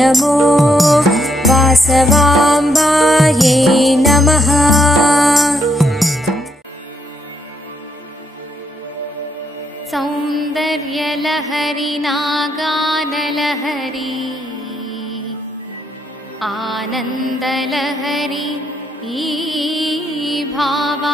नमो वासवाम्बायै नमः। सौन्दर्यलहरी नागानलहरी आनन्दलहरी ई भावार्तलहरी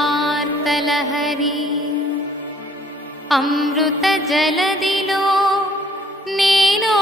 अमृतजलदिलो नेनोनलाडंगा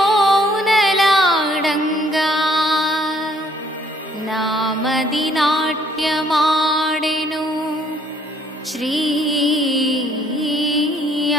नामदि नाट्यमाडेनु श्री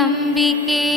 अंबिके।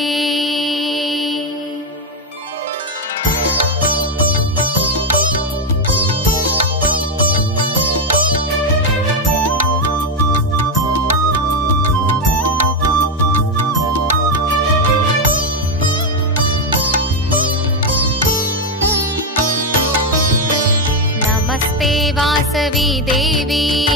नमस्ते वासवी देवी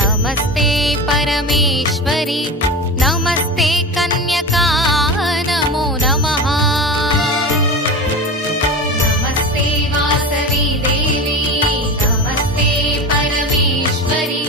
नमस्ते परमेश्वरी नमस्ते कन्यका नमो नमः। नमस्ते वासवी देवी नमस्ते परमेश्वरी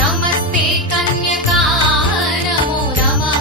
नमस्ते कन्यका नमो नमः।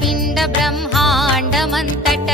पिंड ब्रह्मांडमंतट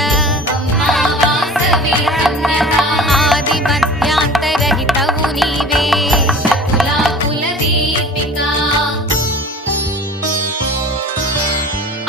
वासवी कन्यका आदि मध्यांतरहितवु नीवे शकुलाकुल दीपिका।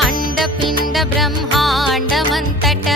अंड पिंड ब्रह्मांडमंतट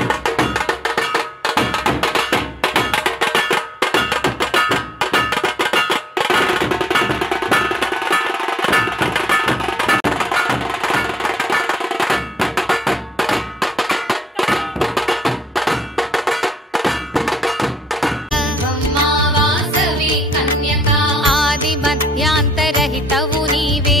मध्यांतरहितवु नीवे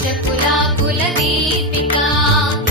शकुलाकुल दीपिका।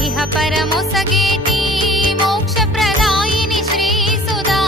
इह परमोसगेति मोक्षप्रदायिनि श्री सुधा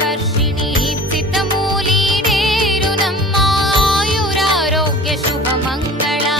वर्षिणि दीप्सितमूलीडेरु नम्म आयुरारोग्य शुभमङ्गला।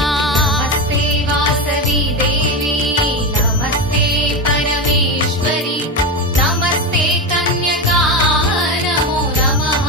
नमस्ते वासवी देवी नमस्ते परमेश्वरी नमस्ते कन्यका नमो नमः।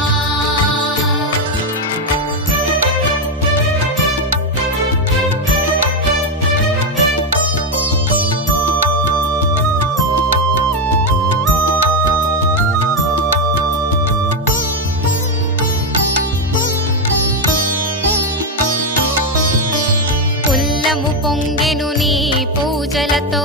ఉల్లము పొంగెను నీ పూజలతో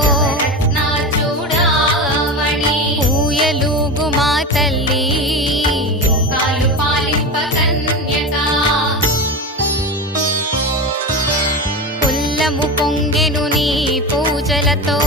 నా చూడామణి ఊయలూగు మా తల్లి యుగాలు పాలింప కన్యకా। ఉల్లము పొంగెను నీ పూజలతో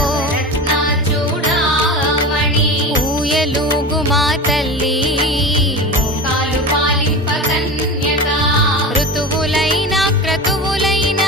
నా చూడామణి ఊయలూగు మా తల్లి యుగాలు పాలింప కన్యకా। ఋతువులైన క్రతువులైన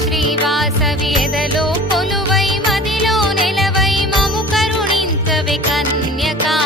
श्रीवासवी एदलो कोलुवै मदिलो नेलवै ममु करुणिंचवे कन्यका।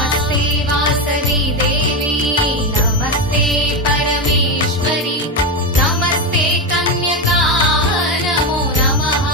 नमस्ते वासवी देवी नमस्ते परमेश्वरी नमस्ते कन्यका नमो नमः।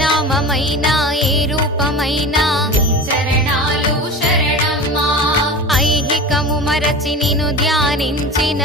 నామమైనా ఏ రూపమైనా చరణాలు శరణమ్మా। ఐహికము మరచి నిన్ను ధ్యానించిన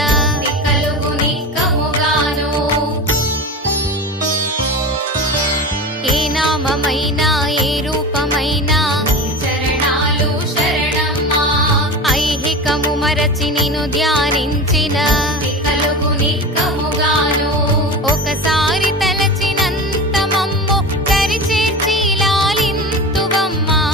కలుగు నిక్కముగాను। ఏ నామమైనా ఏ రూపమైనా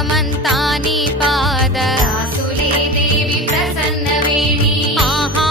లోకమంతా నీ పాద దాసులే దేవి ప్రసన్నవేణి. ఆహా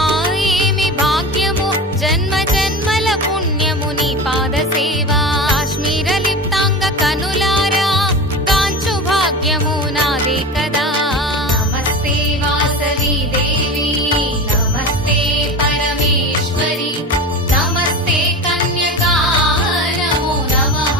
ఏమి భాగ్యము జన్మ జన్మల పుణ్యము నీ పాద సేవా. కాశ్మీర లిప్తాంగ కనులారా కాంచు భాగ్యము నాదే కదా. నమస్తే వాసవి దేవి నమస్తే పరమేశ్వరి నమస్తే కన్యకా నమో నమః.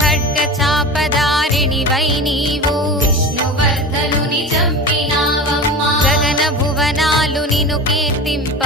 ఖడ్గ చాపదారిణి వై నీవు విష్ణువర్ధనుని చంపినావమ్మా. గగన భువనాలు నిన్ను కీర్తింప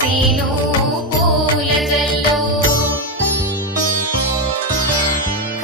సీను పూల జల్లు.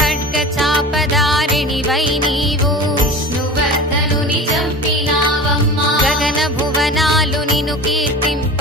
ఖడ్గ చాపదారిణి వై నీవు విష్ణువర్ధనుని చంపినావమ్మా. గగన భువనాలు నిన్ను కీర్తింప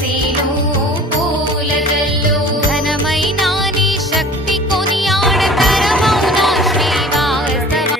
సీను పూల జల్లు. ఘనమైన నీ శక్తి కొనియాడతరమౌనా శ్రీవాస్తవ.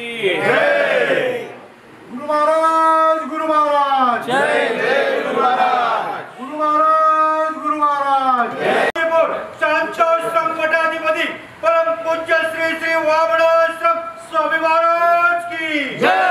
गुरु महाराज गुरु महाराज जय जय गुरु महाराज गुरु महाराज गुरु महाराज जय बोल सांचो संकटाधिपति परम पूज्य श्री श्री वामनाश्रम स्वामी महाराज की जय.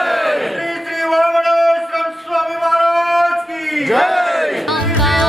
श्री श्री वामनाश्रम स्वामी महाराज की जय.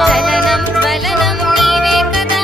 చలనం జ్వలనం నీవే కదా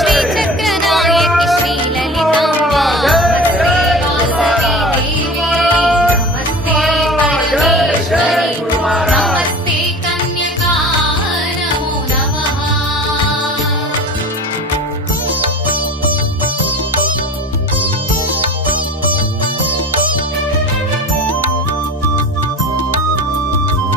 శ్రీ చక్రనాయకి శ్రీ లలితాంబ. నమస్తే వాసవి దేవి నమస్తే పరమేశ్వరి నమస్తే కన్యకా నమో నమః.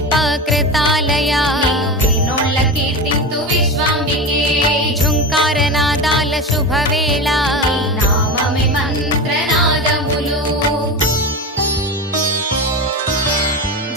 జంబూద్వీపకృతాలయ వినోళ్ళ కీర్తింతు విశ్వాంబికే. ఝుంకారనాదాల శుభవేళ నామమే మంత్రనాదములు.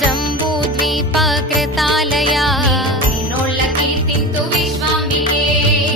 జంబూద్వీపకృతాలయ వినోళ్ళ కీర్తింతు విశ్వాంబికే.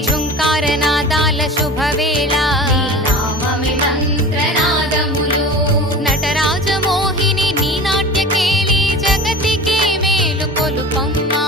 ఝుంకారనాదాల శుభవేళ నామమే మంత్రనాదములు. నటరాజ మోహిని నీ నాట్యకేళి జగతికే మేలు కొలుపమ్మా.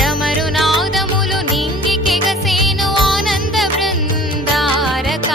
డమరు నాదములు నింగికెగసేను ఆనంద బృందారక.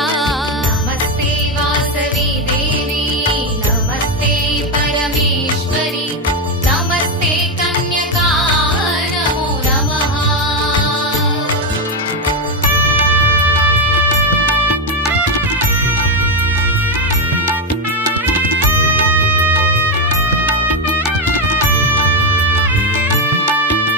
నమస్తే వాసవి దేవి నమస్తే పరమేశ్వరి నమస్తే కన్యకా నమో నమః.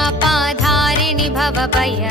బాణచాపాధారిణి భవభయ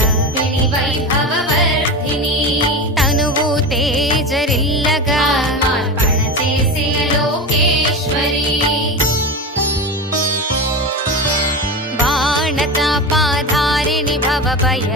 వైభవవర్ధిని. తనువు తేజరిల్లగా మార్పణ చేసే లోకేశ్వరి. బాణచాపాధారిణి భవభయ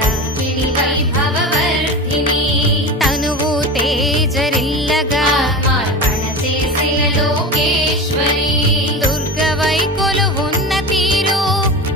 వైభవవర్ధిని. తనువు తేజరిల్లగా మార్పణ చేసే లోకేశ్వరి. దుర్గవై కొలువున్న తీరు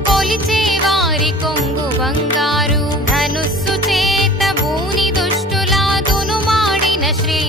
కొలిచే వారి కొంగు బంగారు. ధనుస్సు చేత భూని దుష్టులా దునుమాడిన శ్రీ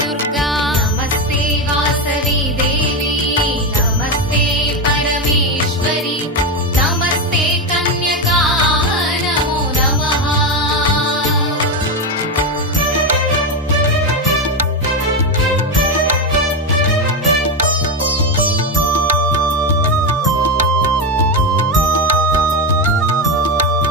దుర్గా. నమస్తే వాసవి దేవి నమస్తే పరమేశ్వరి నమస్తే కన్యకా నమో నమః.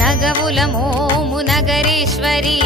నగవుల మోము నగరేశ్వరి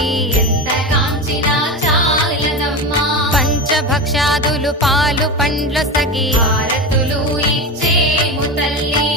ఎంత కాంచినా చాలదమ్మా. పంచభక్షాదులు పాలు పండ్లు సగి హారతులు ఇచ్చేము తల్లి.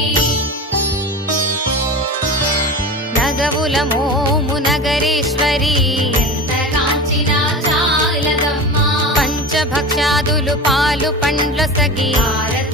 నగవుల మోము నగరేశ్వరి ఎంత కాంచినా చాలదమ్మా. పంచభక్షాదులు పాలు పండ్లు సగి హారతులు